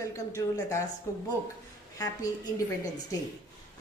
Welcome to Latha's cook book. Happy independence day.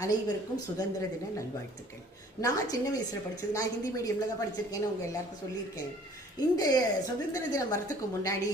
அனைவருக்கும் சுதந்திர தின நல்வாழ்த்துக்கள். நான் சின்ன வயசில் படித்தது, நான் ஹிந்தி மீடியமில் தான் படிச்சிருக்கேன்னு உங்கள் எல்லாருக்கும் சொல்லியிருக்கேன். இந்த சுதந்திர தினம் வரத்துக்கு முன்னாடி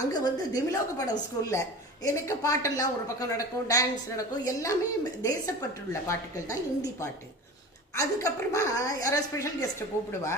அங்கே திமிலோக படம் ஸ்கூலில் எனக்கு பாட்டெல்லாம் ஒரு பக்கம் நடக்கும், டான்ஸ் நடக்கும், எல்லாமே தேசப்பற்றுள்ள பாட்டுகள் தான் ஹிந்தி பாட்டு. அதுக்கப்புறமா யாராவது ஸ்பெஷல் கெஸ்ட்டை கூப்பிடுவா,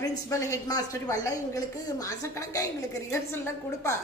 பிரின்சிபல் ஹெட் மாஸ்டர் வரலாம். எங்களுக்கு மாதக்கணக்காக எங்களுக்கு ரிஹர்சல்லாம் கொடுப்பா.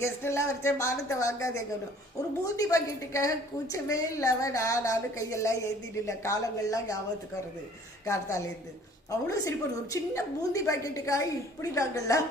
கெஸ்டெல்லாம் வச்சா மானத்தை வாங்காதேங்கணும். ஒரு பூந்தி பாக்கெட்டுக்காக கூச்சமே இல்லாமல் நானும் கையெல்லாம் ஏந்திட்டு காலங்கள்லாம் ஞாபகத்துக்கு வருது. கார்த்தாலேருந்து அவ்வளோ சிரிப்பு. ஒரு சின்ன பூந்தி பாக்கெட்டுக்காக இப்படி நாங்கள்லாம்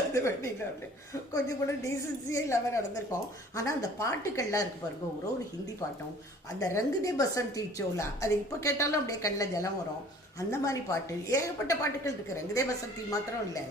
அது வேண்டினால கொஞ்சம் கூட டீசன்சியே இல்லாமல் நடந்திருக்கோம். ஆனால் அந்த பாட்டுக்கள்லாம் இருக்குது பாருங்க, ஒரு ஹிந்தி பாட்டும், அந்த ரங்குதே பசந்தி சோலா, அது இப்போ கேட்டாலும் அப்படியே கண்ணில் ஜலம் வரும். அந்த மாதிரி பாட்டு ஏகப்பட்ட பாட்டுகள் இருக்குது. ரங்குதே பசந்தி மாத்திரம் இல்லை,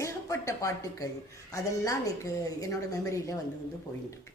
ஏகப்பட்ட பாட்டுகள். அதெல்லாம் எனக்கு என்னோட மெமரியில் வந்து போயிட்டு இருக்கு.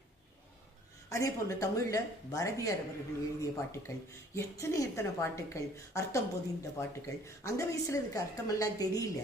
அதே போன்று தமிழில் பாரதியார் அவர்கள் எழுதிய பாட்டுகள், எத்தனை பாட்டுகள், அர்த்தம் பொதிந்த பாட்டுகள். அந்த வயசில் இதுக்கு அர்த்தமெல்லாம் தெரியல,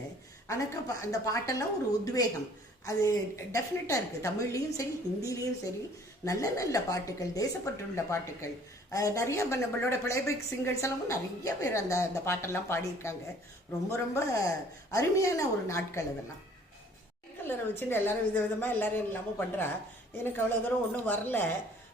ஆனால் அந்த பாட்டெல்லாம் ஒரு உத்வேகம். அது டெஃபினட்டாக இருக்குது. தமிழ்லேயும் சரி, ஹிந்திலையும் சரி, நல்ல நல்ல பாட்டுகள், தேசப்பற்றுள்ள பாட்டுகள். நிறைய நம்மளோட பிளேபேக் சிங்கர்ஸ் எல்லாம் நிறைய பேர் அந்த அந்த பாட்டெல்லாம் பாடியிருக்காங்க. ரொம்ப ரொம்ப அருமையான ஒரு நாட்கள் அதெல்லாம். கலரை வச்சுட்டு எல்லாரும் விதவிதமாக எல்லாரும் எல்லாமும் பண்ணுறா. எனக்கு அவ்வளோ தூரம் ஒன்றும் வரல.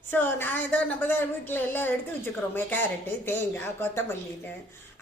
ஸோ நான் ஏதோ நம்ம தான் வீட்டில் எல்லாம் எடுத்து வச்சுக்கிறோமே, கேரட்டு, தேங்காய், கொத்தமல்லின்னு,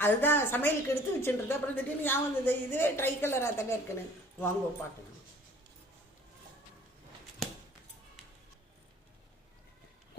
அதுதான் சமையலுக்கு எடுத்து வச்சுன்றது. அப்புறம் திடீர்னு ஞாபகம் வந்தது, இதுவே ட்ரை கலராக தானே இருக்குன்னு வாங்க பார்க்கணும்.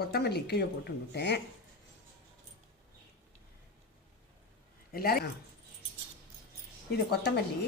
கொத்தமல்லி கீழே போட்டு விட்டேன். எல்லாரும் இது கொத்தமல்லி.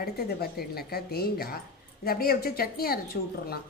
அடுத்தது பார்த்துக்கிட்டாக்கா தேங்காய். இது அப்படியே வச்சு சட்னி அரைச்சி விட்றலாம்,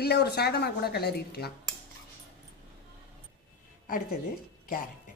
இல்லை ஒரு சாதமாக கூட கிளறி இருக்கலாம். அடுத்தது கேரட்டு.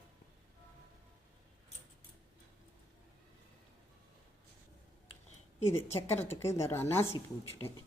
இது சக்கரத்துக்கு இந்த ஒரு அன்னாசி பூ வச்சுட்டேன்.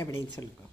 எப்படின்னு சொல்லுங்க.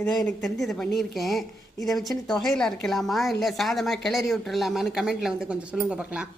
ஏதோ எனக்கு தெரிஞ்சதை பண்ணியிருக்கேன். இதை வச்சுன்னு தொகையில் அரைக்கலாமா இல்லை சாதமாக கிளறி விட்டுறலாமான்னு கமெண்ட்டில் கொஞ்சம் சொல்லுங்கள் பார்க்கலாம்.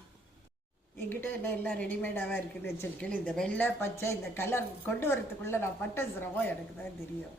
என்கிட்ட என்ன எல்லாம் ரெடிமேடாக இருக்குதுன்னு வச்சுருக்கேன். இந்த வெள்ளை பச்சை இந்த கலர் கொண்டு வரத்துக்குள்ளே நான் பட்ட சிரமம் எனக்கு தான் தெரியும்.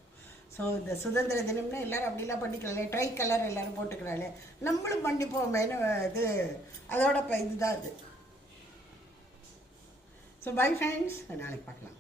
ஸோ இந்த சுதந்திர தினம்னா எல்லோரும் அப்படிலாம் பண்ணிக்கலாம்ல, ட்ரை கலர் எல்லோரும் போட்டுக்கிறாளே, நம்மளும் பண்ணிப்போமேனு இது அதோட இதுதான் அது. ஸோ பை ஃப்ரெண்ட்ஸ், நாளைக்கு பார்க்கலாம்.